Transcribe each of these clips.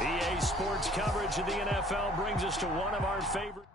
EA Sports coverage of the NFL brings us to one of our favorite.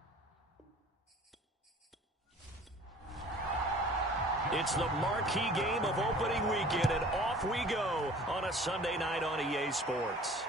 It's the marquee game of opening weekend, and off we go on a Sunday night on EA Sports.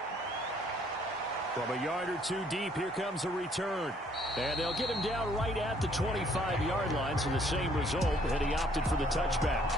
From a yard or two deep, here comes a return. And they'll get him down right at the 25-yard line, so the same result, and he opted for the touchback.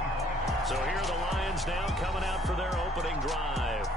So here are the Lions now coming out for their opening drive.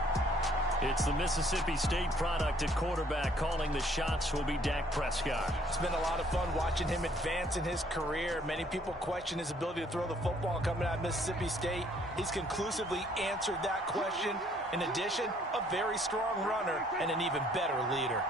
It's the Mississippi State product at quarterback. Calling the shots will be Dak Prescott. It's been a lot of fun watching him advance in his career. Many people question his ability to throw the football coming out of Mississippi State. He's conclusively answered that question. In addition, a very strong runner and an even better leader.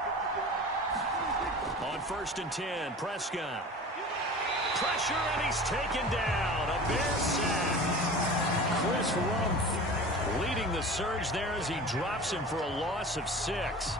On 1st and 10, Prescott. Pressure, and he's taken down. A Bear sack. Chris Rumph leading the surge there as he drops him for a loss of 6.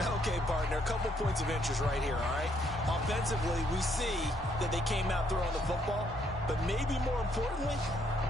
Okay, partner, a couple points of interest right here, all right? Offensively, we see that they came out throwing the football, but maybe more importantly,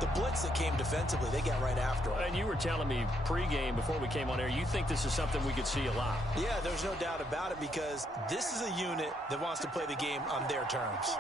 the blitz that came defensively, they got right after him. And you were telling me pregame before we came on air, you think this is something we could see a lot. Yeah, there's no doubt about it, because this is a unit that wants to play the game on their terms.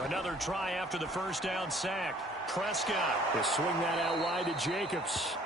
Another try after the first down sack. Prescott will swing that out wide to Jacobs.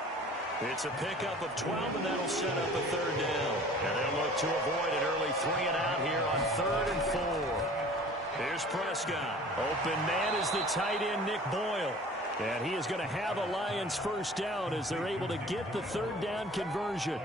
It's a pickup of 12, and that'll set up a 3rd down. And they'll look to avoid an early 3-and-out here on 3rd and 4. Here's Prescott. Open man is the tight end, Nick Boyle. And he is going to have a Lions first down as they're able to get the 3rd down conversion.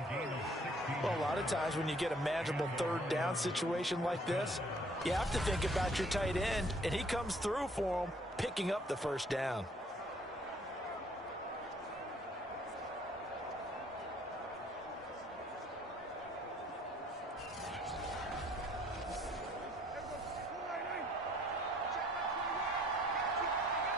Well, a lot of times when you get a manageable 3rd down situation like this, you have to think about your tight end, and he comes through for him, picking up the first down.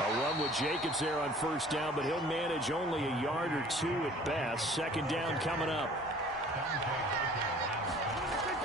A run with Jacobs there on 1st down, but he'll manage only a yard or 2 at best. 2nd down coming up.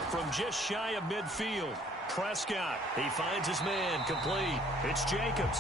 From just shy of midfield, Prescott. He finds his man, complete. It's Jacobs.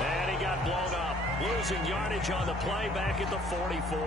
And he got blown up. Losing yardage on the play back at the 44.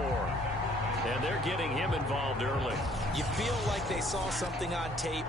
And they're getting him involved early. You feel like they saw something on tape,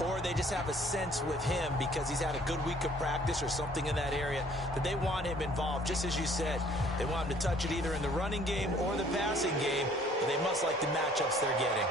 or they just have a sense with him because he's had a good week of practice or something in that area that they want him involved. Just as you said, they want him to touch it either in the running game or the passing game, but they must like the matchups they're getting.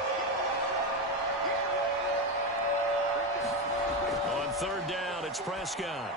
On 3rd down, it's Prescott.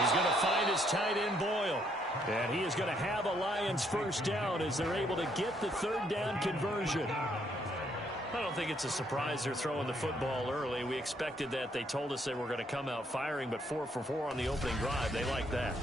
He's going to find his tight end, Boyle. And he is going to have a Lions first down as they're able to get the 3rd down conversion. I don't think it's a surprise they're throwing the football early. We expected that. They told us they were going to come out firing, but 4 for 4 on the opening drive. They like that.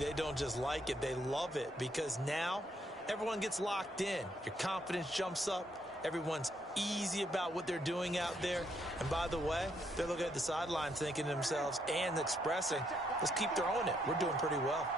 They don't just like it, they love it, because now everyone gets locked in. Your confidence jumps up. Everyone's easy about what they're doing out there. And by the way, they're looking at the sideline thinking to themselves and expressing, let's keep throwing it. We're doing pretty well.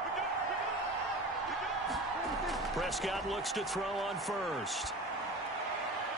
Prescott looks to throw on 1st.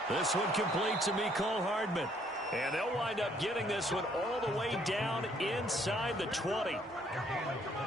This one complete to Mecole Hardman. And they'll wind up getting this one all the way down inside the 20.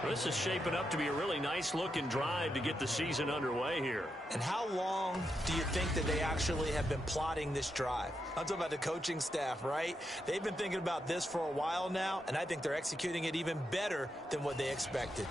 This is shaping up to be a really nice-looking drive to get the season underway here. And how long do you think that they actually have been plotting this drive? I'm talking about the coaching staff, right? They've been thinking about this for a while now, and I think they're executing it even better than what they expected.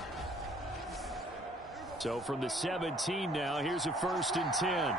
So from the 17 now, here's a 1st and 10.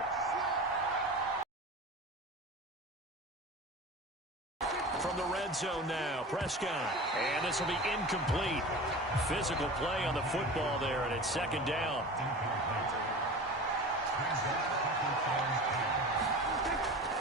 From the red zone now, Prescott. And this will be incomplete. Physical play on the football there, and it's 2nd down.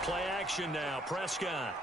Play action now, Prescott.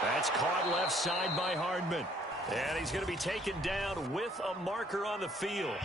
That's caught left side by Hardman. And he's going to be taken down with a marker on the field.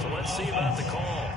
So let's see about the call.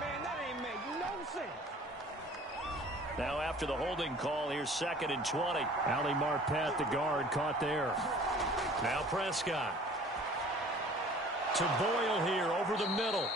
Man, that ain't make no sense. Now after the holding call, here's 2nd and 20. Ali Marpet, the guard, caught there. Now Prescott. To Boyle here over the middle.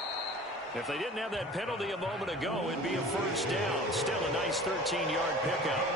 If they didn't have that penalty a moment ago, it'd be a 1st down. Still a nice 13-yard pickup.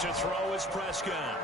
To throw is Prescott.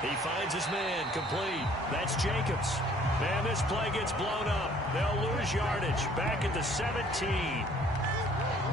He finds his man, complete. That's Jacobs. And this play gets blown up. They'll lose yardage back at the 17.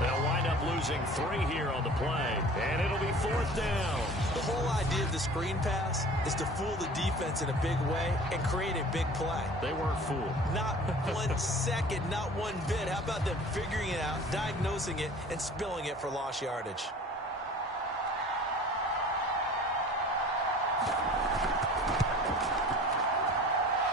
They'll wind up losing 3 here on the play, and it'll be 4th down. The whole idea of the screen pass is to fool the defense in a big way and create a big play. They weren't fooled. Not 1 second, not 1 bit. How about them figuring it out, diagnosing it, and spilling it for lost yardage?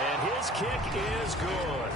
And his kick is good.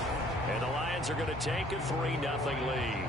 And the Lions are going to take a 3-0 lead.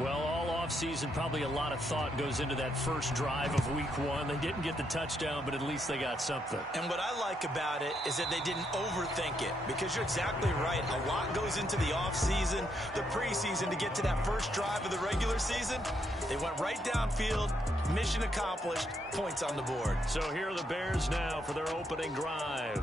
Well, all offseason, probably a lot of thought goes into that first drive of week 1. They didn't get the touchdown, but at least they got something. And what I like about it is that they didn't overthink it, because you're exactly right. A lot goes into the offseason, the preseason, to get to that first drive of the regular season. They went right downfield, mission accomplished, points on the board. So here are the Bears now for their opening drive.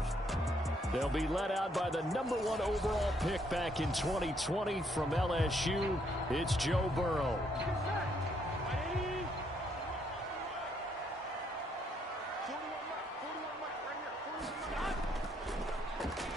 They'll be led out by the #1 overall pick back in 2020 from LSU. It's Joe Burrow.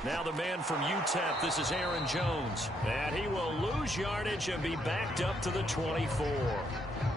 Now the man from UTEP, this is Aaron Jones. And he will lose yardage and be backed up to the 24.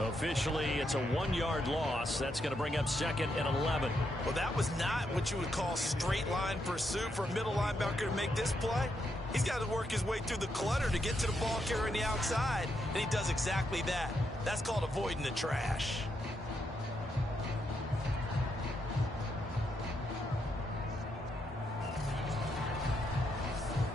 Officially, it's a 1-yard loss. That's going to bring up 2nd and 11. Well, that was not what you would call straight line pursuit for a middle linebacker to make this play. He's got to work his way through the clutter to get to the ball carrier on the outside, and he does exactly that. That's called avoiding the trash.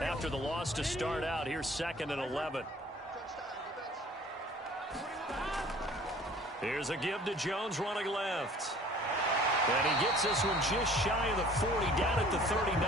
After the loss to start out, here's 2nd and 11. Here's a give to Jones running left. And he gets this one just shy of the 40, down at the 39.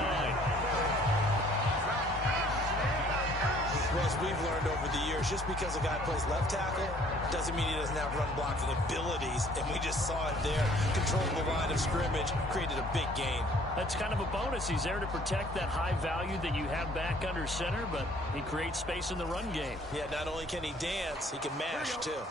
Well, as we've learned over the years, just because a guy plays left tackle doesn't mean he doesn't have run blocking abilities. And we just saw it there. Controlling the line of scrimmage, created a big gain. That's kind of a bonus. He's there to protect that high value that you have back under center, but he creates space in the run game. Yeah, not only can he dance, he can mash too.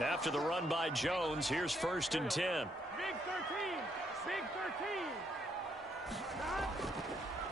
After the run by Jones, here's 1st and 10. Big 13. Big 13.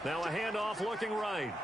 Now a handoff looking right.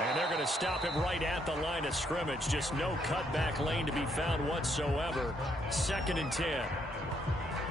And they're going to stop him right at the line of scrimmage. Just no cutback lane to be found whatsoever. 2nd and 10.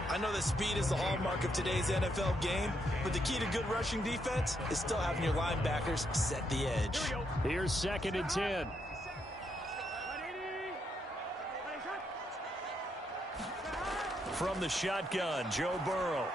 I know that speed is the hallmark of today's NFL game, but the key to good rushing defense is still having your linebackers set the edge. Here's 2nd and 10. From the shotgun, Joe Burrow.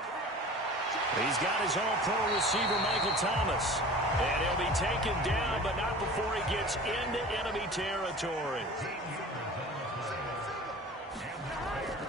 He's got his all-pro receiver, Michael Thomas. And he'll be taken down, but not before he gets into enemy territory.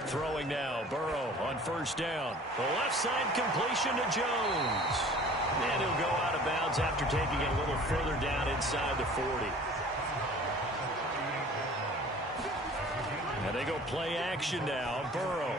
Throwing now, Burrow on 1st down. The left side completion to Jones. And he'll go out of bounds after taking it a little further down inside the 40. And they go play action now, Burrow.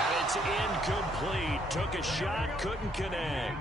And it's incomplete. Took a shot, couldn't connect.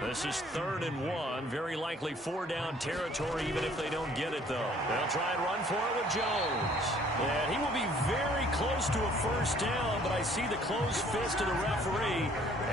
This is 3rd and 1. Very likely 4-down territory, even if they don't get it, though. They'll try and run for it with Jones. And he will be very close to a 1st down, but I see the closed fist of the referee,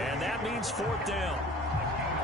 and that means 4th down.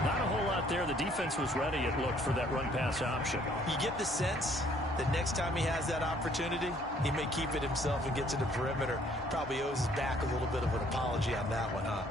Not a whole lot there. The defense was ready, it looked, for that run-pass option. You get the sense that next time he has that opportunity, he may keep it himself and get to the perimeter. Probably owes his back a little bit of an apology on that one, huh?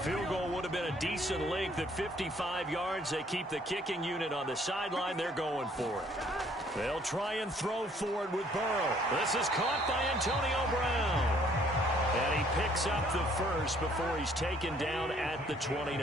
Field goal would have been a decent length at 55 yards. They keep the kicking unit on the sideline. They're going for it. They'll try and throw forward with Burrow. This is caught by Antonio Brown. And he picks up the 1st before he's taken down at the 29.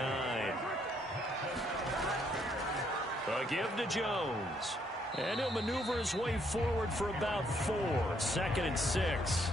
A give to Jones. And he'll maneuver his way forward for about 4. 2nd and 6.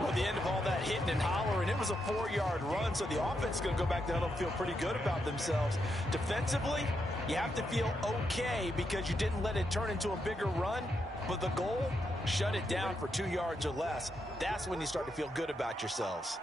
Well, at the end of all that hitting and hollering, it was a 4-yard run, so the offense is going to go back down and feel pretty good about themselves. Defensively, you have to feel okay because you didn't let it turn into a bigger run. But the goal, shut it down for 2 yards or less. That's when you start to feel good about yourselves.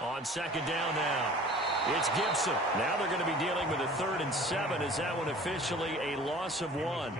On second down now, it's Gibson. Now they're going to be dealing with a 3rd and 7. Is that one officially a loss of 1?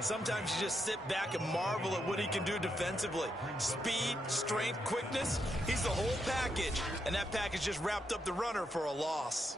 Sometimes you just sit back and marvel at what he can do defensively. Speed, strength, quickness. He's the whole package. And that package just wrapped up the runner for a loss.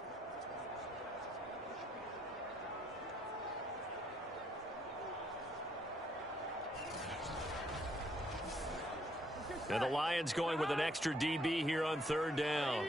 And the Lions going with an extra DB here on 3rd down.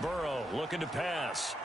Burrow looking to pass.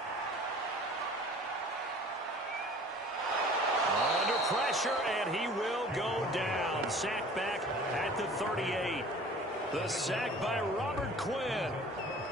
Under pressure, and he will go down. Sacked back at the 38. The sack by Robert Quinn.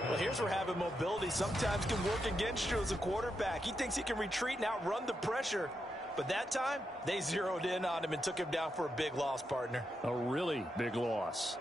Well, here's where having mobility sometimes can work against you as a quarterback. He thinks he can retreat and outrun the pressure. But that time, they zeroed in on him and took him down for a big loss, partner. A really big loss.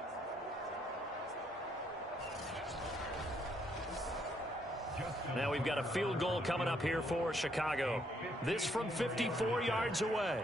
Now we've got a field goal coming up here for Chicago. This from 54 yards away.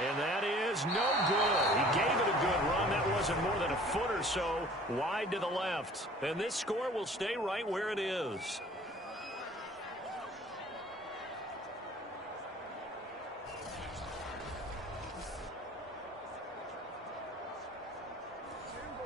And that is no good. He gave it a good run. That wasn't more than a foot or so wide to the left. And this score will stay right where it is.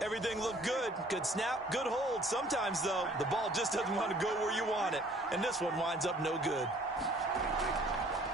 Everything looked good. Good snap, good hold. Sometimes, though, the ball just doesn't want to go where you want it. And this one winds up no good.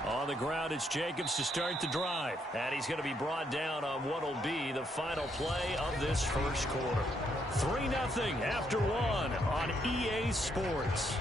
On the ground, it's Jacobs to start the drive. And he's going to be brought down on what will be the final play of this first quarter. 3-0 after 1 on EA Sports.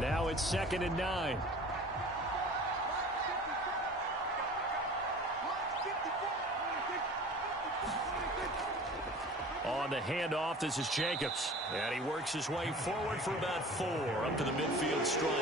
Now it's 2nd and 9. On the handoff, this is Jacobs. And he works his way forward for about 4 up to the midfield stripe.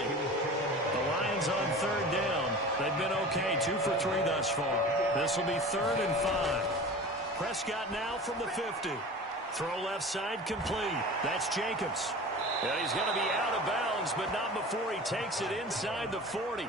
The Lions on 3rd down. They've been okay, 2 for 3 thus far. This will be 3rd and 5. Prescott now from the 50. Throw left side complete. That's Jacobs. And he's going to be out of bounds, but not before he takes it inside the 40.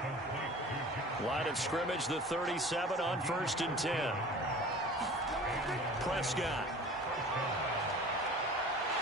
Line of scrimmage, the 37 on 1st and 10. Prescott.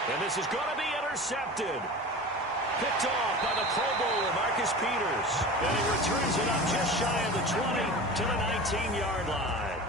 And this is going to be intercepted. Picked off by the Pro Bowler, Marcus Peters. And he returns it up just shy of the 20 to the 19-yard line.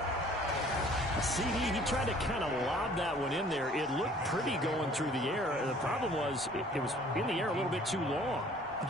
See, he tried to kind of lob that one in there. It looked pretty going through the air. The problem was it was in the air a little bit too long.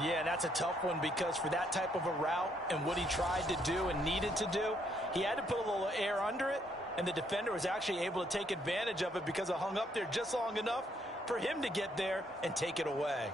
Yeah, that's a tough one because for that type of a route and what he tried to do and needed to do, he had to put a little air under it, and the defender was actually able to take advantage of it because it hung up there just long enough for him to get there and take it away.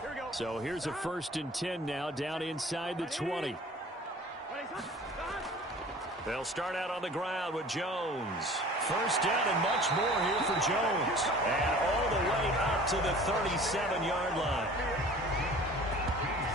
Here we go. So here's a 1st and 10 now down inside the 20. They'll start out on the ground with Jones. 1st down and much more here for Jones. And all the way up to the 37-yard line.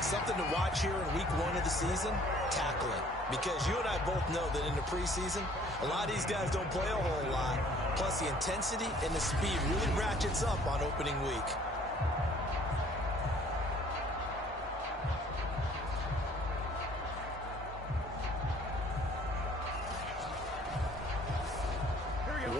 Something to watch here in week 1 of the season, tackling. Because you and I both know that in the preseason, a lot of these guys don't play a whole lot. Plus the intensity and the speed really ratchets up on opening week.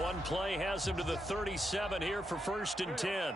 One play has him to the 37 here for 1st and 10.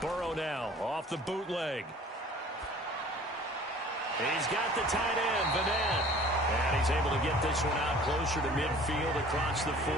Burrow now off the bootleg. He's got the tight end, Vanette. And he's able to get this one out closer to midfield across the 45.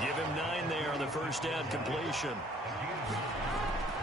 Give him 9 there on the 1st down completion.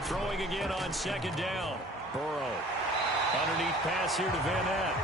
Throwing again on 2nd down. Burrow. Underneath pass here to Vanette.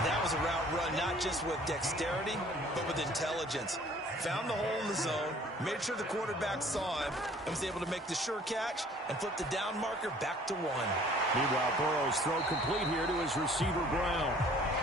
That was a route run not just with dexterity, but with intelligence. Found the hole in the zone, made sure the quarterback saw him, and was able to make the sure catch and flip the down marker back to 1. Meanwhile, Burrow's throw complete here to his receiver, Brown.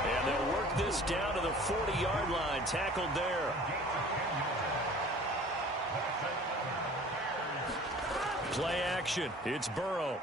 And they'll work this down to the 40-yard line. Tackled there. Play action. It's Burrow.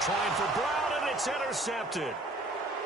Trying for Brown, and It's intercepted.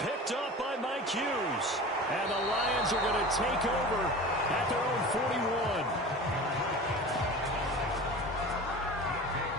Picked up by Mike Hughes. And the Lions are going to take over at their own 41.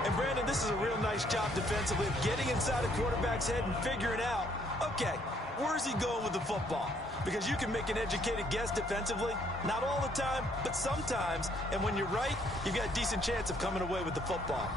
And Brandon, this is a real nice job defensively of getting inside a quarterback's head and figuring out, okay, where's he going with the football? Because you can make an educated guess defensively. Not all the time, but sometimes. And when you're right, you've got a decent chance of coming away with the football.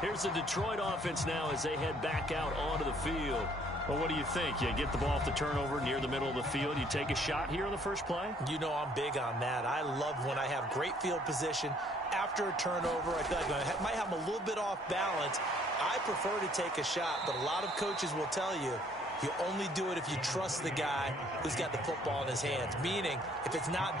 Here's the Detroit offense now as they head back out onto the field. Well, what do you think? You get the ball off the turnover near the middle of the field. You take a shot here on the first play? You know I'm big on that. I love when I have great field position after a turnover. I feel like I might have them a little bit off balance. I prefer to take a shot, but a lot of coaches will tell you, you only do it if you trust the guy who's got the football in his hands. Meaning, if it's not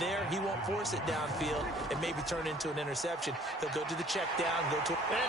there, he won't force it downfield and maybe turn into an interception. He'll go to the check down, and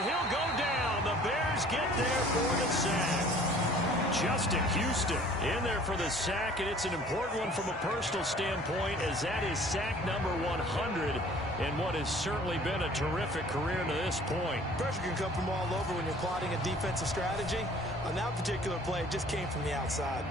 he'll go down. The Bears get there for the sack. Justin Houston in there for the sack, and it's an important one from a personal standpoint as that is sack number 100 in what has certainly been a terrific career to this point. Pressure can come from all over when you're plotting a defensive strategy. On that particular play, it just came from the outside.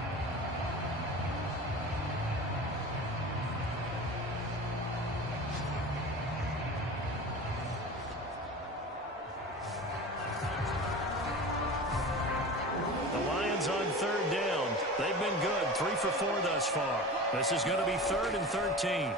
On third down. They've been good. 3 for 4 thus far. This is going to be 3rd and 13.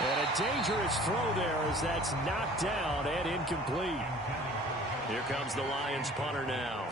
And a dangerous throw there as that's knocked down and incomplete. Here comes the Lions punter now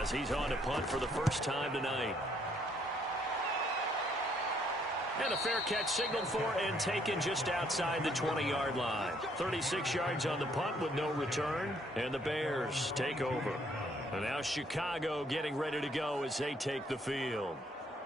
as he's on to punt for the first time tonight. And a fair catch signaled for and taken just outside the 20-yard line. 36 yards on the punt with no return. And the Bears take over. And now Chicago getting ready to go as they take the field.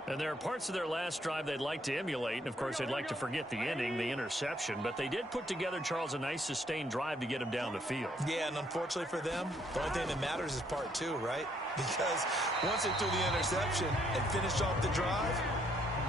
And there are parts of their last drive they'd like to emulate. And, of course, they'd like to forget the ending, the interception. But they did put together, Charles, a nice sustained drive to get them down the field. Yeah, and unfortunately for them, the only thing that matters is part 2, right? Because once they threw the interception and finished off the drive,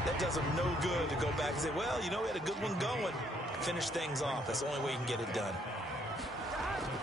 that does them no good to go back and say, well, you know, we had a good one going. Finish things off. That's the only way you can get it done.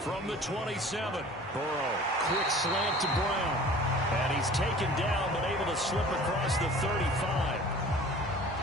From the 27, Burrow, quick slant to Brown. And he's taken down, but able to slip across the 35.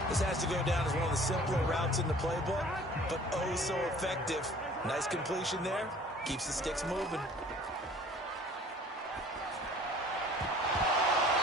This has to go down as one of the simpler routes in the playbook, but oh so effective. Nice completion there. Keeps the sticks moving.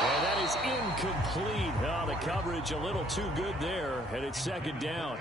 And that is incomplete. Oh, the coverage a little too good there, and it's 2nd down.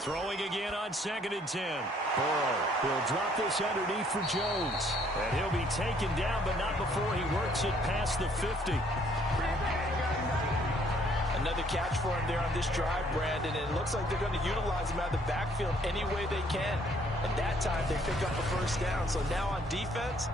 Throwing again on 2nd and 10. Burrow will drop this underneath for Jones. And he'll be taken down, but not before he works it past the 50. Another catch for him there on this drive, Brandon, and it looks like they're going to utilize him out of the backfield any way they can. And that time they pick up a first down. So now on defense,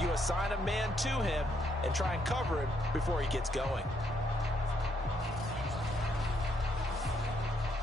you assign a man to him and try and cover him before he gets going.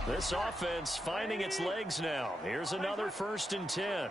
This offense finding its legs now. Here's another 1st and 10.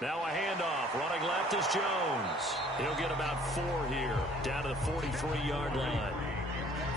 Now a handoff. Running left is Jones. He'll get about 4 here, down to the 43-yard line.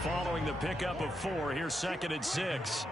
Following the pickup of 4, here's 2nd and 6.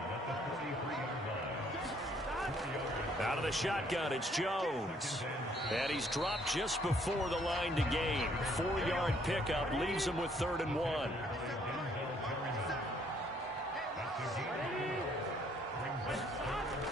Out of the shotgun, it's Jones. And he's dropped just before the line to gain. 4-yard pickup leaves him with 3rd and 1.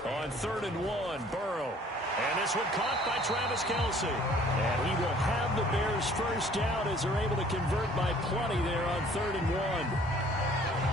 On 3rd and 1, Burrow. And this one caught by Travis Kelce. And he will have the Bears first down as they're able to convert by plenty there on 3rd and 1.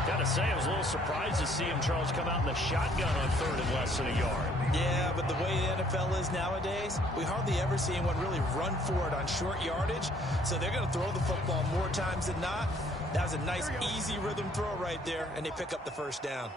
Got to say, I was a little surprised to see him, Charles, come out in the shotgun on 3rd and less than a yard. Yeah, but the way the NFL is nowadays, we hardly ever see anyone really run for it on short yardage. So they're going to throw the football more times than not. That was a nice, easy rhythm throw right there, and they pick up the first down.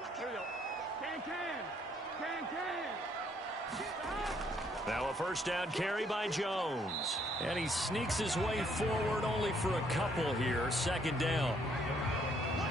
Now a first down carry by Jones. And he sneaks his way forward only for a couple here. 2nd down.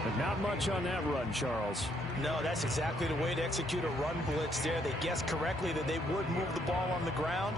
But not much on that run, Charles. No, that's exactly the way to execute a run blitz there. They guessed correctly that they would move the ball on the ground,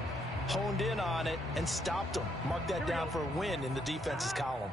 honed in on it, and stopped them. Mark that down for a win in the defense's column.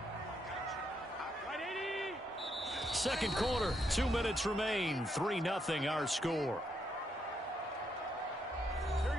2nd quarter, 2 minutes remain. 3-0 our score.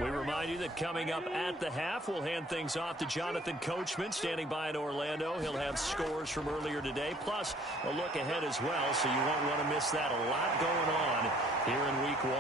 We remind you that coming up at the half, we'll hand things off to Jonathan Coachman, standing by in Orlando. He'll have scores from earlier today, plus a look ahead as well, so you won't want to miss that. A lot going on here in Week 1.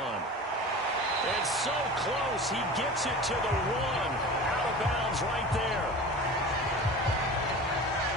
It's so close. He gets it to the 1. Out of bounds right there.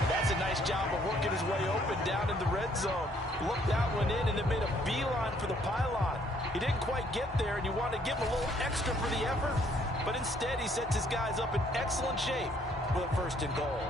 That's a nice job of working his way open down in the red zone. Looked that one in and it made a beeline for the pylon. He didn't quite get there, and you want to give him a little extra for the effort, but instead he sets his guys up in excellent shape with a 1st and goal.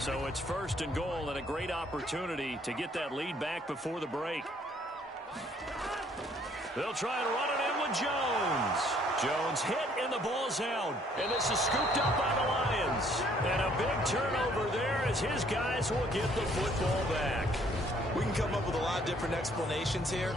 So it's 1st and goal and a great opportunity to get that lead back before the break. They'll try to run it in with Jones. Jones hit and the ball's out. And this is scooped up by the Lions. And a big turnover there as his guys will get the football back. We can come up with a lot of different explanations here.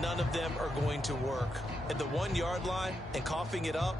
None of them are going to work. At the 1-yard line and coughing it up,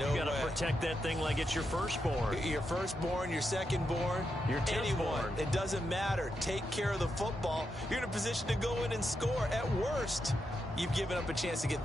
no way. You got to protect that thing like it's your firstborn. Your firstborn, your secondborn, your anyone. It doesn't matter. Take care of the football. You're in a position to go in and score. At worst, you've given up a chance to get...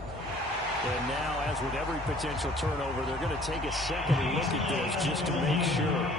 And now, as with every potential turnover, they're going to take a second look at this just to make sure.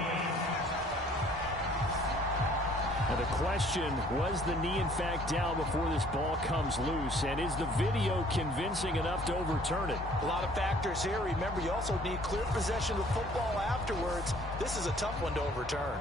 Now the question, was the knee in fact down before this ball comes loose? And is the video convincing enough to overturn it? A lot of factors here. Remember, you also need clear possession of the football afterwards. This is a tough one to overturn.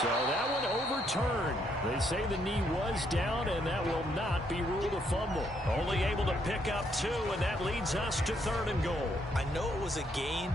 So that one overturned. They say the knee was down, and that will not be ruled a fumble. Only able to pick up 2, and that leads us to 3rd and goal. I know it was a gain,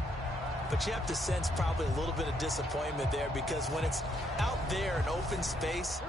but you have to sense probably a little bit of disappointment there, because when it's out there in open space,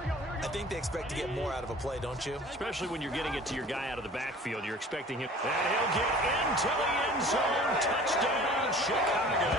I think they expect to get more out of a play, don't you? Especially when you're getting it to your guy out of the backfield. You're expecting him. And he'll get into the end zone. Touchdown, Chicago.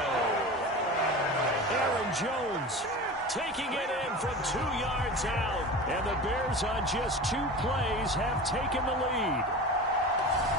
Aaron Jones taking it in from 2 yards out. And the Bears on just 2 plays have taken the lead.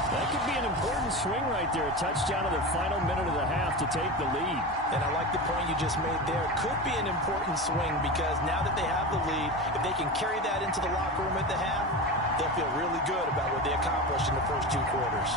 That could be an important swing right there. A touchdown in the final minute of the half to take the lead. And I like the point you just made there. Could be an important swing, because now that they have the lead, if they can carry that into the locker room at the half, they'll feel really good about what they accomplished in the first 2 quarters.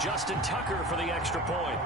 Justin Tucker for the extra point.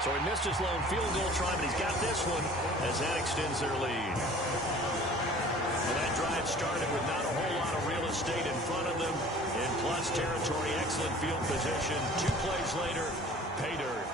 So he missed his lone field goal try, but he's got this one as that extends their lead. And that drive started with not a whole lot of real estate in front of them. In plus territory, excellent field position. 2 plays later, pay dirt.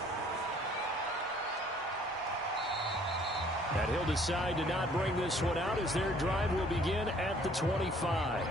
And he'll decide to not bring this one out as their drive will begin at the 25.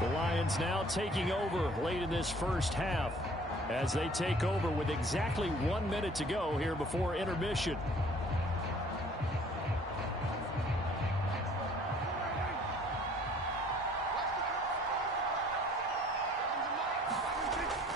The Lions now taking over late in this first half, as they take over with exactly 1 minute to go here before intermission.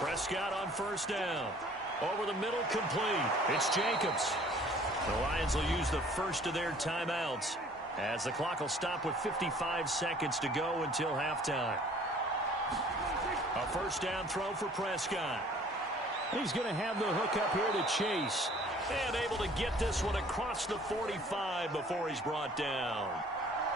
Prescott on 1st down. Over the middle, complete. It's Jacobs. The Lions will use the first of their timeouts, as the clock will stop with 55 seconds to go until halftime. A 1st down throw for Prescott. He's going to have the hook up here to Chase. And able to get this one across the 45 before he's brought down.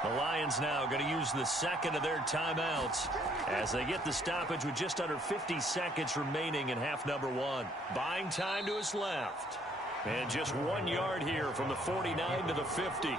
The Lions now going to use the second of their timeouts as they get the stoppage with just under 50 seconds remaining in half number 1. Buying time to his left. And just 1 yard here from the 49 to the 50.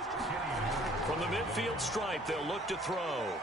From the midfield stripe, they'll look to throw.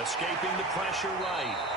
Escaping the pressure right.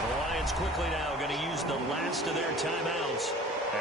The Lions quickly now going to use the last of their timeouts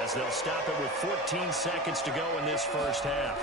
as they'll stop it with 14 seconds to go in this first half.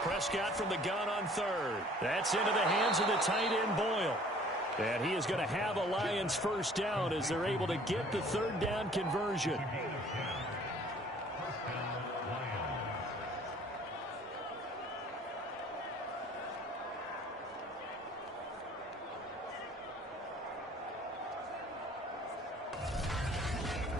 Prescott from the gun on 3rd. That's into the hands of the tight end Boyle. And he is going to have a Lions 1st down as they're able to get the 3rd down conversion.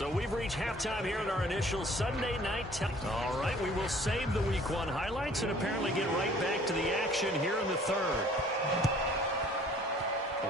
So we've reached halftime here in our initial Sunday night. All right, we will save the Week 1 highlights and apparently get right back to the action here in the third.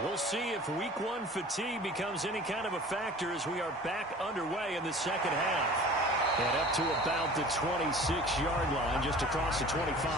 We'll see if Week 1 fatigue becomes any kind of a factor as we are back underway in the second half. And up to about the 26-yard line, just across the 25.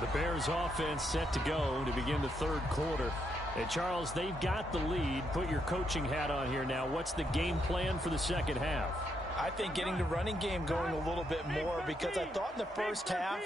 The Bears offense set to go to begin the third quarter. And Charles, they've got the lead. Put your coaching hat on here now. What's the game plan for the second half? I think getting the running game going a little bit more, because I thought in the first half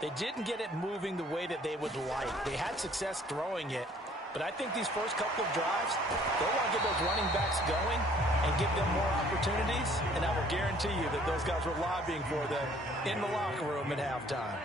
they didn't get it moving the way that they would like. They had success throwing it, but I think these first couple of drives, they want to get those running backs going and give them more opportunities, and I will guarantee you that those guys were lobbying for them in the locker room at halftime.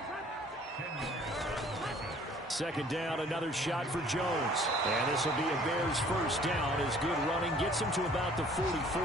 Second down, another shot for Jones. And this will be a Bears first down as good running gets him to about the 44.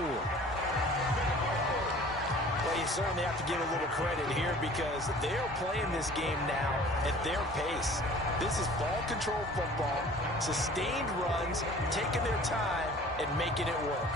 Well, you certainly have to give a little credit here because they're playing this game now at their pace. This is ball control football, sustained runs, taking their time and making it work.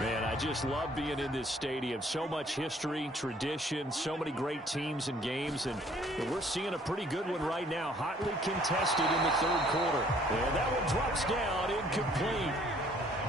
Man, I just love being in this stadium. So much history, tradition, so many great teams and games, and we're seeing a pretty good one right now. Hotly contested in the third quarter. And that one drops down, incomplete.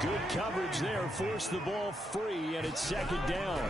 Good coverage there, forced the ball free, and it's second down.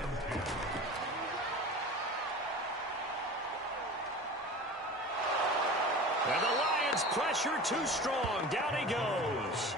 And the Lions pressure too strong. Down he goes.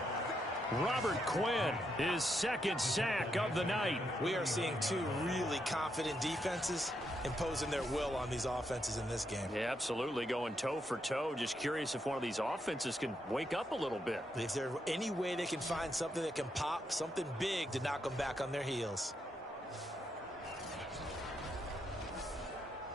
Robert Quinn, his second sack of the night. We are seeing two really confident defenses imposing their will on these offenses in this game. Yeah, absolutely, going toe for toe. Just curious if one of these offenses can wake up a little bit. If there's any way they can find something that can pop, something big to knock them back on their heels.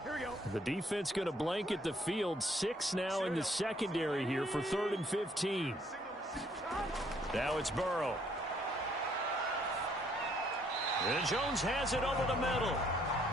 Here we go. The defense going to blanket the field. 6 now in the secondary here for 3rd and 15. Now it's Burrow. And Jones has it over the middle.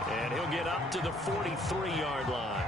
And he'll get up to the 43-yard line.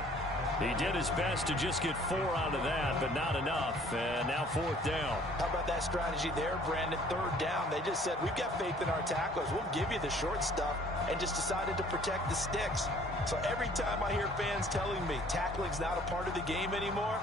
He did his best to just get 4 out of that, but not enough. And now 4th down. How about that strategy there, Brandon? 3rd down. They just said, we've got faith in our tacklers. We'll give you the short stuff, and just decided to protect the sticks. So every time I hear fans telling me tackling's not a part of the game anymore,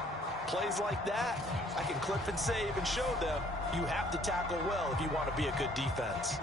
plays like that, I can clip and save and show them you have to tackle well if you want to be a good defense.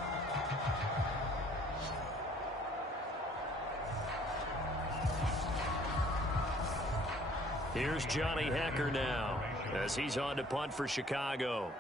Here's Johnny Hekker now as he's on to punt for Chicago.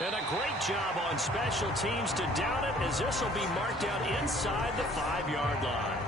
And a great job on special teams to down it, as this will be marked out inside the 5-yard line.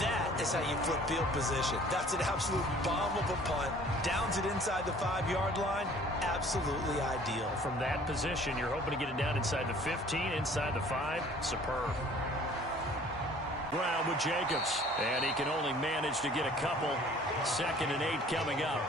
That is how you flip field position. That's an absolute bomb of a punt. Downs it inside the 5-yard line. Absolutely ideal. From that position, you're hoping to get it down inside the 15, inside the 5. Superb. Brown with Jacobs. And he can only manage to get a couple. 2nd and 8 coming up.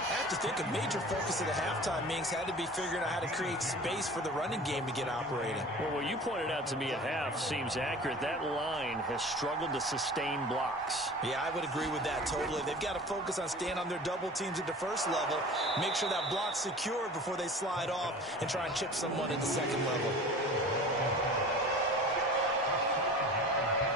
I have to think a major focus of the halftime meetings had to be figuring out how to create space for the running game to get operating. Well, what you pointed out to me at half seems accurate. That line has struggled to sustain blocks. Yeah, I would agree with that totally. They've got to focus on staying on their double teams at the first level, make sure that block's secured before they slide off and try and chip someone at the second level.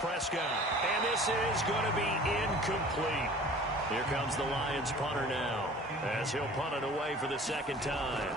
Prescott, and this is going to be incomplete. Here comes the Lions punter now, as he'll punt it away for the 2nd time.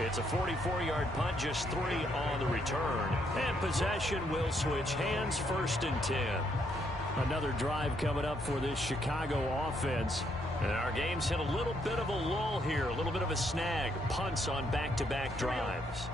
It's a 44-yard punt, just 3 on the return, and possession will switch hands, 1st and 10. Another drive coming up for this Chicago offense. And our game's hit a little bit of a lull here, a little bit of a snag. Punts on back-to-back drives.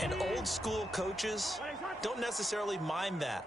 And old-school coaches don't necessarily mind that.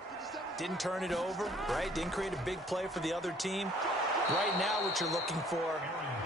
Didn't turn it over, right? Didn't create a big play for the other team. Right now what you're looking for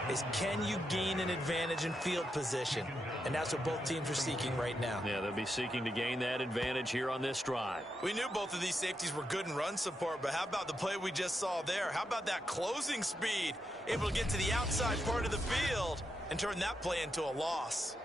is, can you gain an advantage in field position? And that's what both teams are seeking right now. Yeah, they'll be seeking to gain that advantage here on this drive. We knew both of these safeties were good in run support, but how about the play we just saw there? How about that closing speed? Able to get to the outside part of the field and turn that play into a loss.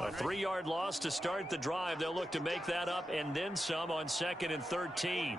A 3-yard loss to start the drive. They'll look to make that up and then some on 2nd and 13.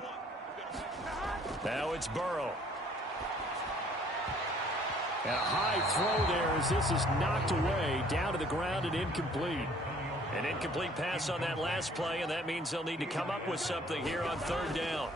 Now it's Burrow. And a high throw there as this is knocked away, down to the ground and incomplete. An incomplete pass on that last play, and that means they'll need to come up with something here on 3rd down.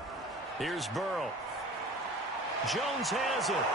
Here's Burrow. Jones has it.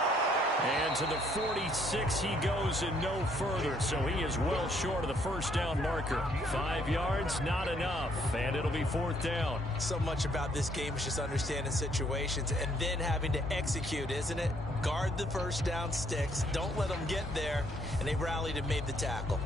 And to the 46 he goes and no further. So he is well short of the 1st down marker. 5 yards, not enough. And it'll be 4th down. So much about this game is just understanding situations and then having to execute, isn't it? Guard the 1st down sticks. Don't let them get there. And they rallied and made the tackle.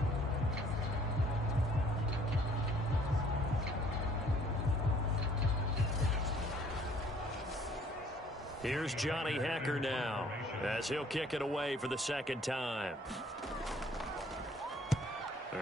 Here's Johnny Hekker now as he'll kick it away for the 2nd time.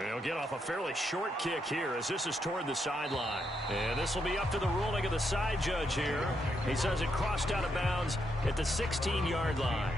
He'll get off a fairly short kick here as this is toward the sideline. And this will be up to the ruling of the side judge here. He says it crossed out of bounds at the 16-yard line.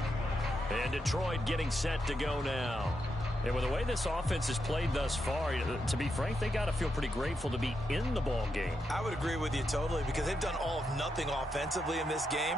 And Detroit getting set to go now. And with the way this offense has played thus far, to be frank, they got to feel pretty grateful to be in the ball game. I would agree with you totally, because they've done all of nothing offensively in this game,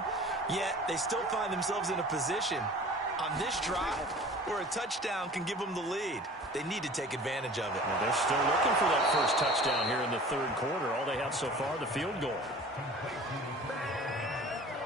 yet they still find themselves in a position on this drive where a touchdown can give them the lead. They need to take advantage of it. Well, they're still looking for that first touchdown here in the 3rd quarter. All they have so far, the field goal.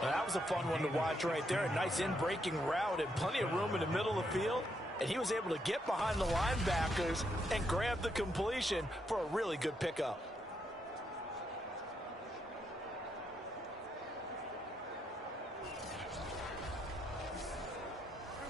Well, that was a fun one to watch right there. A nice in-breaking route and plenty of room in the middle of the field. And he was able to get behind the linebackers and grab the completion for a really good pickup.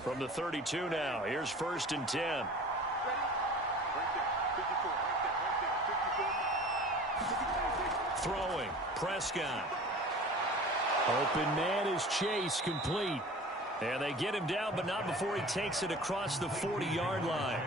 From the 32 now, here's 1st and 10. Throwing, Prescott. Open man is Chase, complete. And they get him down, but not before he takes it across the 40-yard line.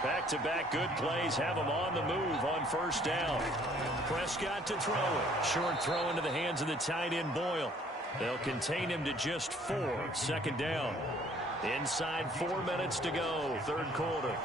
Back-to-back good plays have him on the move on 1st down. Prescott to throw it. Short throw into the hands of the tight end Boyle. They'll contain him to just 4. 2nd down. Inside 4 minutes to go, 3rd quarter.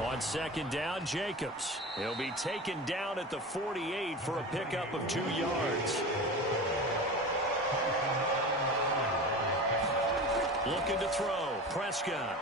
On 2nd down, Jacobs. He'll be taken down at the 48 for a pickup of 2 yards. Looking to throw, Prescott.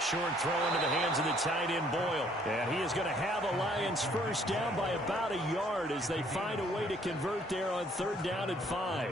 Short throw into the hands of the tight end Boyle. And he is going to have a Lions 1st down by about a yard as they find a way to convert there on 3rd down and 5.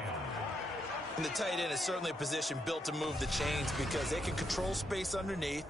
And the tight end is certainly a position built to move the chains because they can control space underneath.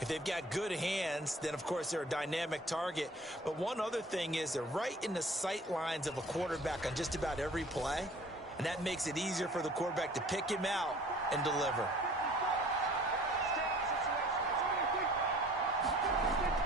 If they've got good hands, then of course they're a dynamic target. But one other thing is they're right in the sight lines of a quarterback on just about every play. And that makes it easier for the quarterback to pick him out and deliver.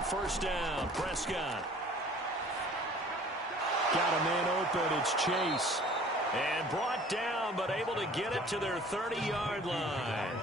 1st down, Prescott. Got a man open, it's Chase. And brought down, but able to get it to their 30-yard line.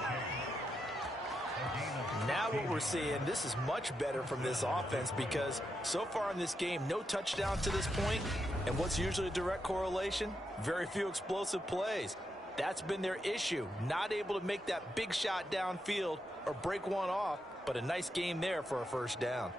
Now what we're seeing, this is much better from this offense because so far in this game, no touchdown to this point. And what's usually a direct correlation? Very few explosive plays. That's been their issue. Not able to make that big shot downfield or break one off, but a nice game there for a 1st down.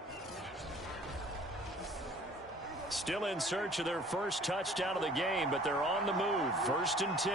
Still in search of their first touchdown of the game, but they're on the move. 1st and 10.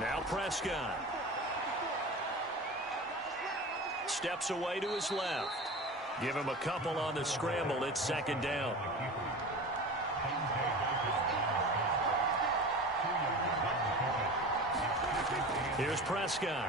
Now Prescott. Steps away to his left. Give him a couple on the scramble. It's 2nd down. Here's Prescott.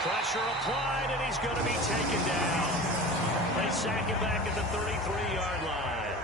Pressure applied, and he's going to be taken down. They sack him back at the 33-yard line.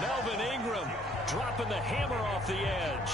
Melvin Ingram dropping the hammer off the edge.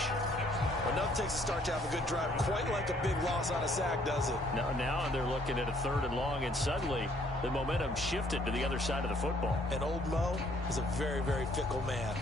Enough takes a start to have a good drive. Quite like a big loss on a sack, does it? Now they're looking at a 3rd and long, and suddenly the momentum shifted to the other side of the football. And old Mo is a very, very fickle man.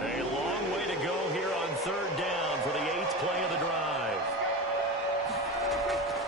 A long way to go here on 3rd down for the 8th play of the drive.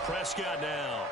Prescott now.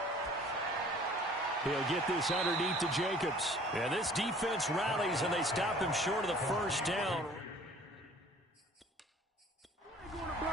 He'll get this underneath to Jacobs. And this defense rallies, and they stop him short of the 1st down.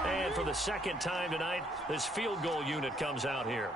And for the 2nd time tonight, this field goal unit comes out here.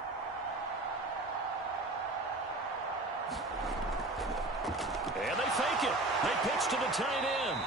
And they fake it. They pitch to the tight end.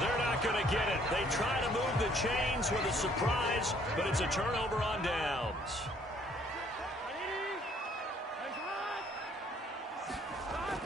They're not going to get it. They try to move the chains with a surprise, but it's a turnover on downs.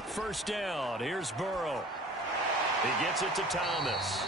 First down. Here's Burrow. He gets it to Thomas.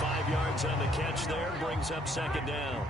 5 yards on the catch there. Brings up 2nd down.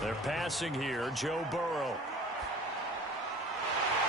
They're passing here. Joe Burrow.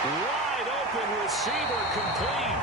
Wide open receiver complete.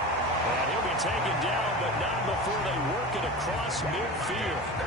And he'll be taken down, but not before they work it across midfield.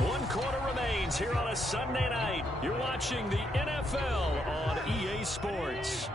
One quarter remains here on a Sunday night. You're watching the NFL on EA Sports.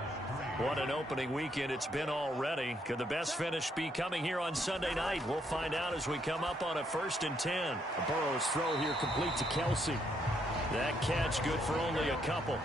What an opening weekend it's been already. Could the best finish be coming here on Sunday night? We'll find out as we come up on a 1st and 10. Burrow's throw here complete to Kelsey. That catch good for only a couple.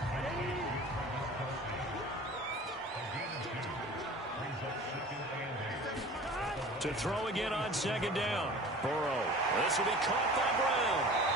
To throw again on 2nd down. Burrow. This will be caught by Brown.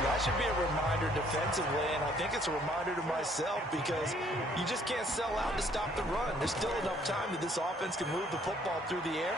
That should be a reminder defensively, and I think it's a reminder to myself because you just can't sell out to stop the run. There's still enough time that this offense can move the football through the air,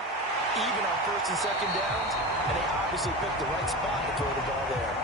even on 1st and 2nd downs, and they obviously picked the right spot to throw the ball there.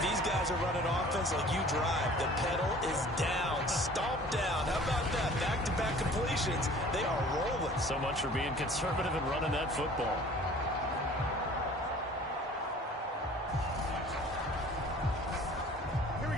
These guys are running offense like you drive. The pedal is down, stomp down. How about that? Back-to-back completions. They are rolling. So much for being conservative and running that football.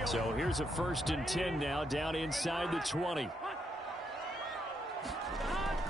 So here's a 1st and 10 now, down inside the 20.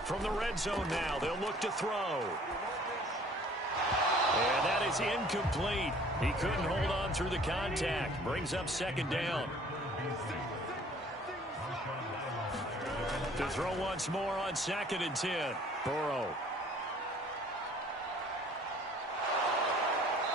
From the red zone now, they'll look to throw. And that is incomplete. He couldn't hold on through the contact. Brings up 2nd down. To throw once more on 2nd and 10. Burrow.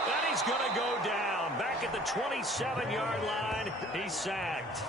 And he's going to go down. Back at the 27-yard line, he's sacked.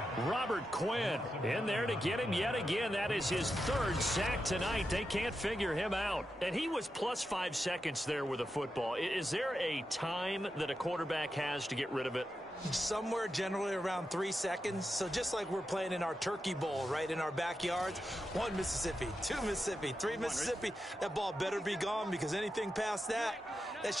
Robert Quinn in there to get him yet again. That is his 3rd sack tonight. They can't figure him out. And he was plus 5 seconds there with a football. Is there a time that a quarterback has to get rid of it? Somewhere generally around 3 seconds. So just like we're playing in our turkey bowl, right, in our backyards, 1 Mississippi, 2 Mississippi, 3 Mississippi, that ball better be gone because anything past that, that's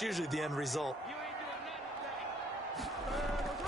usually the end result.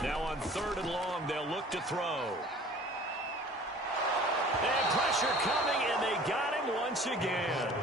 Now on 3rd and long, they'll look to throw. And pressure coming, and they got him once again.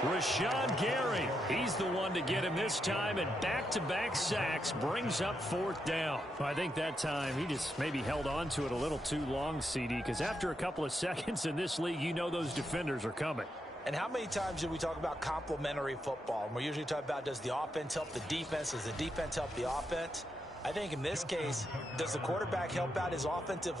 Rashawn Gary, he's the one to get him this time, and back-to-back sacks brings up 4th down. Well, I think that time he just maybe held on to it a little too long, CD, because after a couple of seconds in this league, you know those defenders are coming. And how many times do we talk about complementary football? And we're usually talking about, does the offense help the defense? Does the defense help the offense? I think in this case, does the quarterback help out his offensive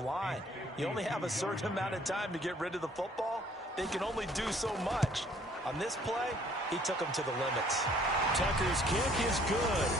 line? You only have a certain amount of time to get rid of the football. They can only do so much. On this play, he took them to the limits. Tucker's kick is good.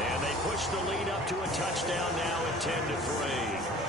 And they push the lead up to a touchdown now at 10-3.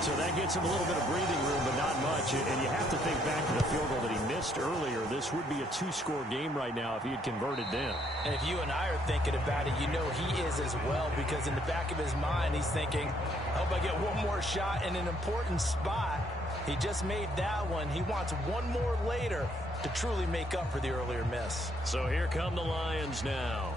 So that gets him a little bit of breathing room, but not much. And you have to think back to the field goal that he missed earlier. This would be a 2-score game right now if he had converted then. And if you and I are thinking about it, you know he is as well, because in the back of his mind, he's thinking, I hope I get one more shot in an important spot He just made that one. He wants one more later to truly make up for the earlier miss. So here come the Lions now.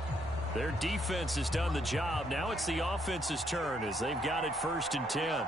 Their defense has done the job. Now it's the offense's turn as they've got it 1st and 10.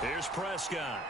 Here's Prescott.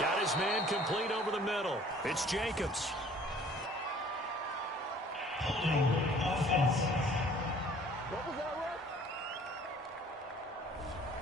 Got his man complete over the middle. It's Jacobs.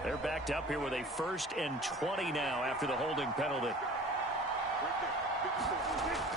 They're backed up here with a 1st and 20 now after the holding penalty.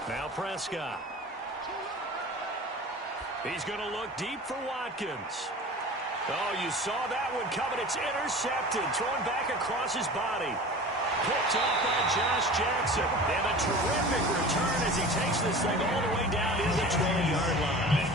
Now Prescott. He's going to look deep for Watkins. Oh, you saw that one coming. It's intercepted. Thrown back across his body. Picked off by Josh Jackson. And a terrific return as he takes this thing all the way down to the 20-yard line.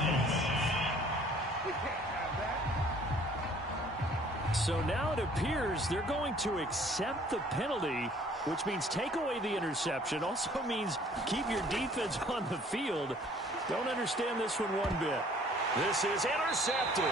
So now it appears they're going to accept the penalty, which means take away the interception. Also means keep your defense on the field. Don't understand this one bit. This is intercepted.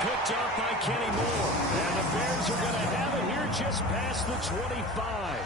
Picked up by Kenny Moore. And the Bears are going to have it here just past the 25.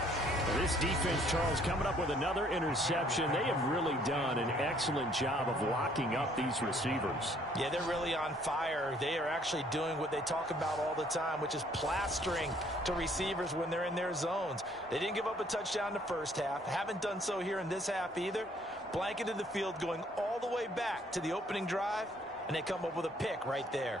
This defense, Charles, coming up with another interception. They have really done an excellent job of locking up these receivers. Yeah, they're really on fire. They are actually doing what they talk about all the time, which is plastering to receivers when they're in their zones. They didn't give up a touchdown in the first half. Haven't done so here in this half either. Blanketed the field going all the way back to the opening drive, and they come up with a pick right there.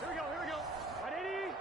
Here we go, here we go. 180.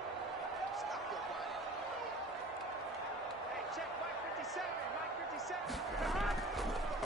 Hey, check Mike 57, Mike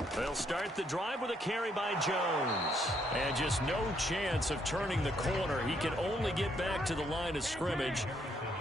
57. They'll start the drive with a carry by Jones. And just no chance of turning the corner. He can only get back to the line of scrimmage.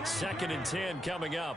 2nd and 10 coming up.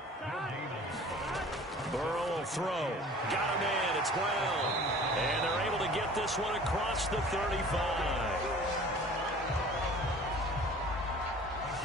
Burrow will throw. Got a man. It's Brown. And they're able to get this one across the 35.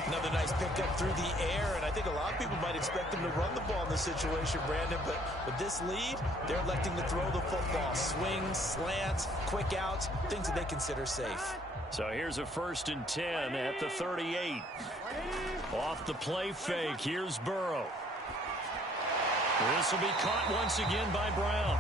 Another nice pickup through the air, and I think a lot of people might expect them to run the ball in this situation, Brandon, but with this lead, they're electing to throw the football. Swings, slants, quick outs, things that they consider safe. So here's a 1st and 10 at the 38. Off the play fake, here's Burrow. This will be caught once again by Brown.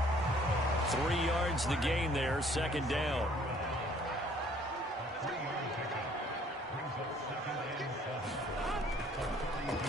3 yards the gain there, 2nd down.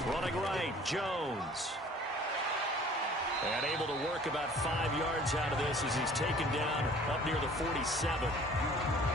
Running right, Jones. And able to work about 5 yards out of this as he's taken down up near the 47.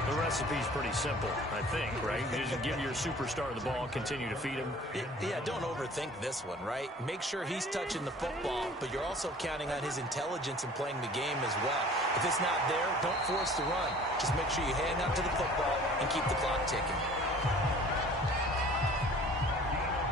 The recipe's pretty simple, I think, right? You just give your superstar the ball, continue to feed him. Yeah, don't overthink this one, right? Make sure he's touching the football, but you're also counting on his intelligence in playing the game as well. If it's not there, don't force the run. Just make sure you hang on to the football and keep the clock ticking.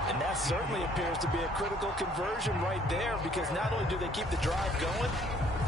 And that certainly appears to be a critical conversion right there, because not only do they keep the drive going,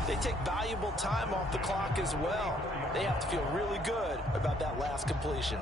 they take valuable time off the clock as well. They have to feel really good about that last completion.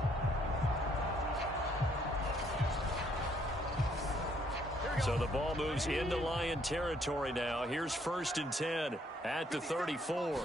So the ball moves into Lion territory now. Here's 1st and 10 at the 34.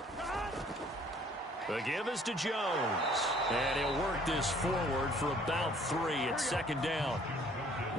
The give is to Jones. And he'll work this forward for about 3 at 2nd down.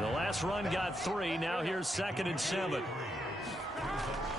The last run got 3. Now here's 2nd and 7.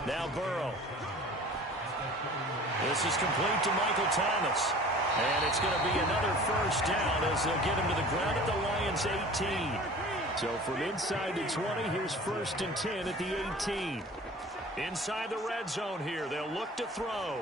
Now Burrow. This is complete to Michael Thomas. And it's going to be another 1st down as they'll get him to the ground at the Lions' 18. So from inside the 20, here's 1st and 10 at the 18. Inside the red zone here, they'll look to throw.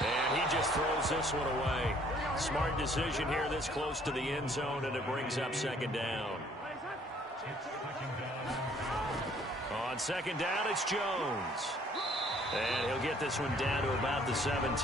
And he just throws this one away. Smart decision here this close to the end zone, and it brings up 2nd down. On 2nd down, it's Jones. And he'll get this one down to about the 17.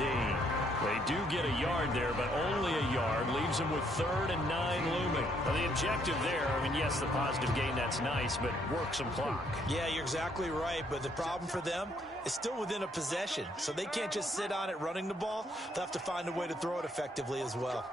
They do get a yard there, but only a yard. Leaves them with 3rd and 9 looming. Well, the objective there, I mean, yes, the positive gain, that's nice, but work some clock. Yeah, you're exactly right, but the problem for them is still within a possession, so they can't just sit on it running the ball. They'll have to find a way to throw it effectively as well.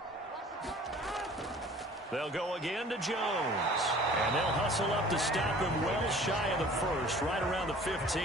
They'll go again to Jones. And they'll hustle up to stop him well shy of the 1st, right around the 15.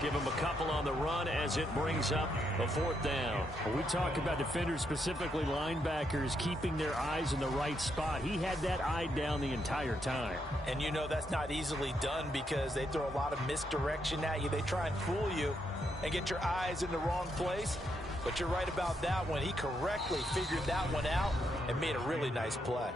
Give him a couple on the run as it brings up a 4th down. We talk about defenders, specifically linebackers, keeping their eyes in the right spot. He had that eye down the entire time. And you know that's not easily done because they throw a lot of misdirection at you. They try and fool you and get your eyes in the wrong place. But you're right about that one. He correctly figured that one out and made a really nice play.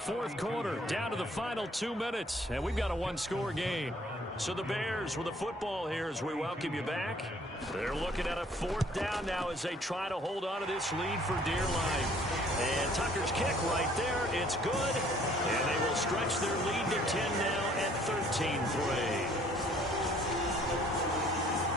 4th quarter, down to the final 2 minutes, and we've got a 1-score game. So the Bears with the football here as we welcome you back. They're looking at a 4th down now as they try to hold on to this lead for dear life. And Tucker's kick right there. It's good. And they will stretch their lead to 10 now at 13-3.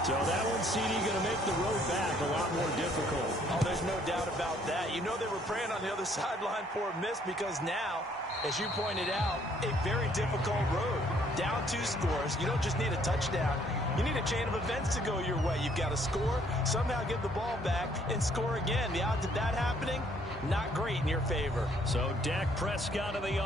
So that one, CD, going to make the road back a lot more difficult. Oh, there's no doubt about that. You know they were praying on the other sideline for a miss because now, as you pointed out, a very difficult road. Down 2 scores. You don't just need a touchdown. You need a chain of events to go your way. You've got to score, somehow get the ball back, and score again. The odds of that happening, not great in your favor. So Dak Prescott of the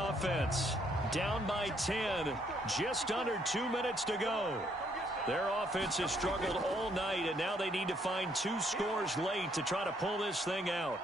offense, down by 10, just under 2 minutes to go. Their offense has struggled all night, and now they need to find 2 scores late to try to pull this thing out.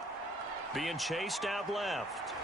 Being chased out left.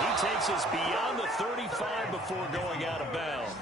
He takes us beyond the 35 before going out of bounds.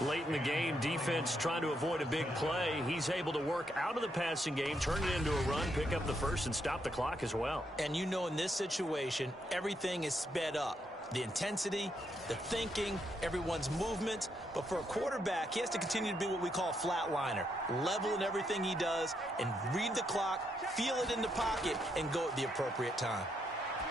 Late in the game, defense trying to avoid a big play. He's able to work out of the passing game, turn it into a run, pick up the first, and stop the clock as well. And you know in this situation, everything is sped up. The intensity, the thinking, everyone's movement. But for a quarterback, he has to continue to be what we call a flatliner. Level in everything he does and read the clock, feel it in the pocket, and go at the appropriate time.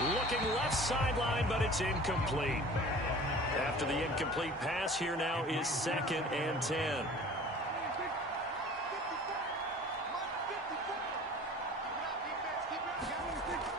Looking left sideline, but it's incomplete. After the incomplete pass, here now is 2nd and 10.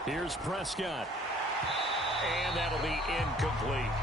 Here's Prescott. And that'll be incomplete.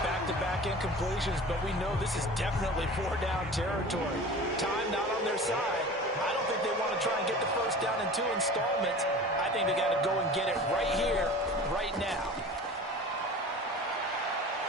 Back-to-back incompletions, but we know this is definitely 4-down territory. Time not on their side. I don't think they want to try and get the first down in 2 installments. I think they got to go and get it right here, right now.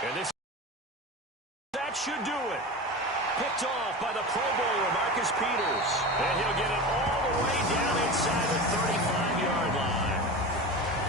And that should do it. Picked off by the Pro Bowler, Marcus Peters. And he'll get it all the way down inside the 35-yard line.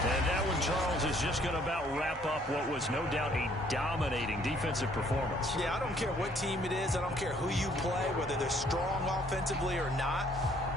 And that one, Charles, is just going to about wrap up what was no doubt a dominating defensive performance. Yeah, I don't care what team it is. I don't care who you play, whether they're strong offensively or not.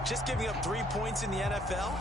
Just giving up 3 points in the NFL,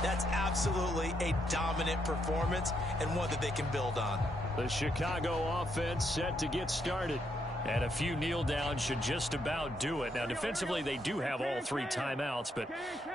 that's absolutely a dominant performance and one that they can build on. The Chicago offense set to get started. And a few kneel downs should just about do it. Now, defensively, they do have all 3 timeouts, but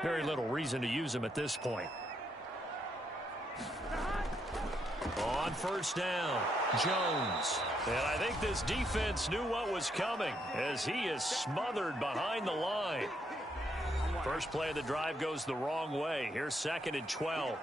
very little reason to use them at this point. On 1st down, Jones. And I think this defense knew what was coming as he is smothered behind the line. First play of the drive goes the wrong way. Here's 2nd and 12.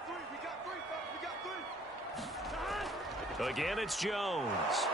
Again, it's Jones.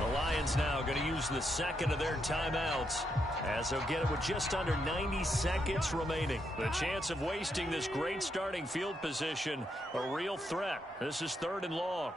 The Lions now going to use the 2nd of their timeouts as they'll get it with just under 90 seconds remaining. The chance of wasting this great starting field position, a real threat. This is 3rd and long.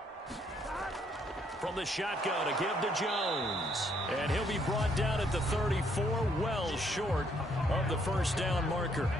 From the shotgun to give to Jones. And he'll be brought down at the 34, well short of the first down marker.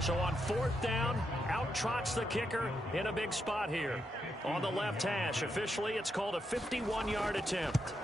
So on 4th down, out trots the kicker in a big spot here. On the left hash, officially it's called a 51-yard attempt.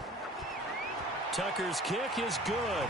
Tucker's kick is good,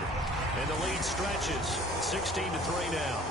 and the lead stretches 16-3 now.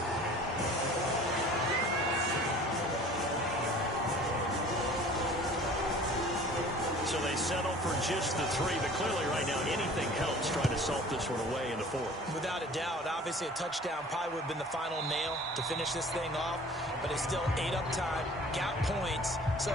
So they settle for just the 3, but clearly right now anything helps trying to salt this one away in the 4th. Without a doubt, obviously a touchdown probably would have been the final nail to finish this thing off, but it's still 8 up time, got points, so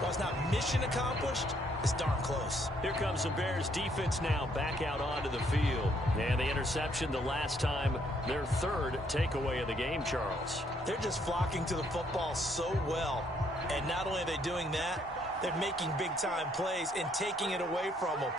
while it's not mission accomplished, it's darn close. Here comes the Bears defense now back out onto the field. And the interception the last time, their 3rd takeaway of the game, Charles. They're just flocking to the football so well, and not only are they doing that, they're making big-time plays and taking it away from them.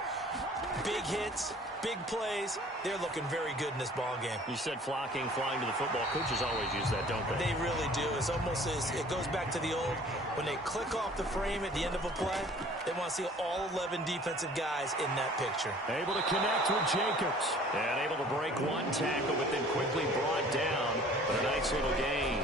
Big hits, big plays. They're looking very good in this ball game. You said flocking, flying to the football. Coaches always use that, don't they? They really do. It's almost as it goes back to the old, when they click off the frame at the end of a play, they want to see all 11 defensive guys in that picture. Able to connect with Jacobs. And able to break one tackle, but then quickly brought down. But a nice little gain.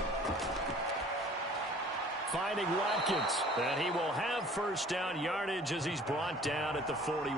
Finding Watkins. And he will have first down yardage as he's brought down at the 41.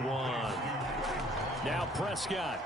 Now Prescott.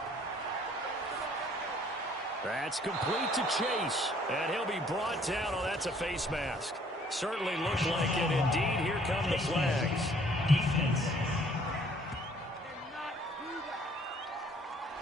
That's complete to Chase. And he'll be brought down. Oh, that's a face mask. Certainly looked like it. Indeed, here come the flags.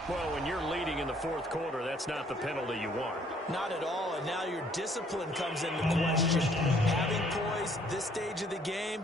Well, when you're leading in the fourth quarter, that's not the penalty you want. Not at all, and now your discipline comes into question. Having poise this stage of the game,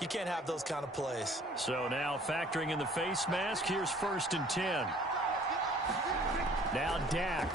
you can't have those kind of plays. So now factoring in the face mask, here's 1st and 10. Now Dak.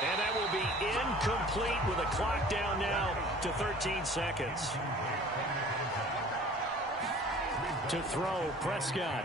And that will be incomplete with a clock down now to 13 seconds. To throw, Prescott.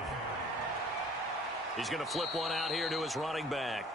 He's going to flip one out here to his running back.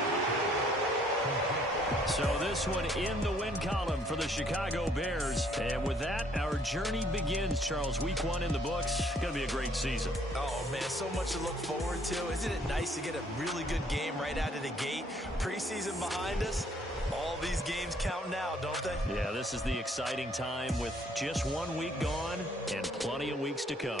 So this one in the win column for the Chicago Bears. And with that, our journey begins, Charles. Week 1 in the books. Going to be a great season. Oh, man, so much to look forward to. Isn't it nice to get a really good game right out of the gate? Preseason behind us. All these games count now, don't they? Yeah, this is the exciting time with just 1 week gone and plenty of weeks to come.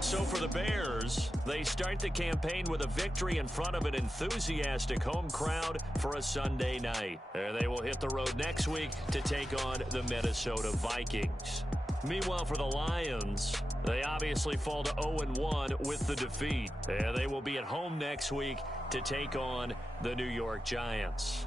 So for the Bears, they start the campaign with a victory in front of an enthusiastic home crowd for a Sunday night. They will hit the road next week to take on the Minnesota Vikings. Meanwhile, for the Lions, they obviously fall to 0-1 with the defeat. They will be at home next week to take on the New York Giants.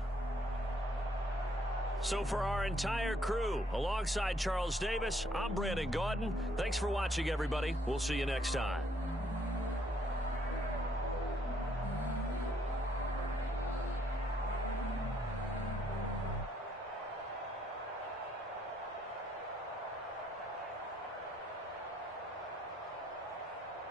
So for our entire crew, alongside Charles Davis, I'm Brandon Gaudin. Thanks for watching, everybody. We'll see you next time.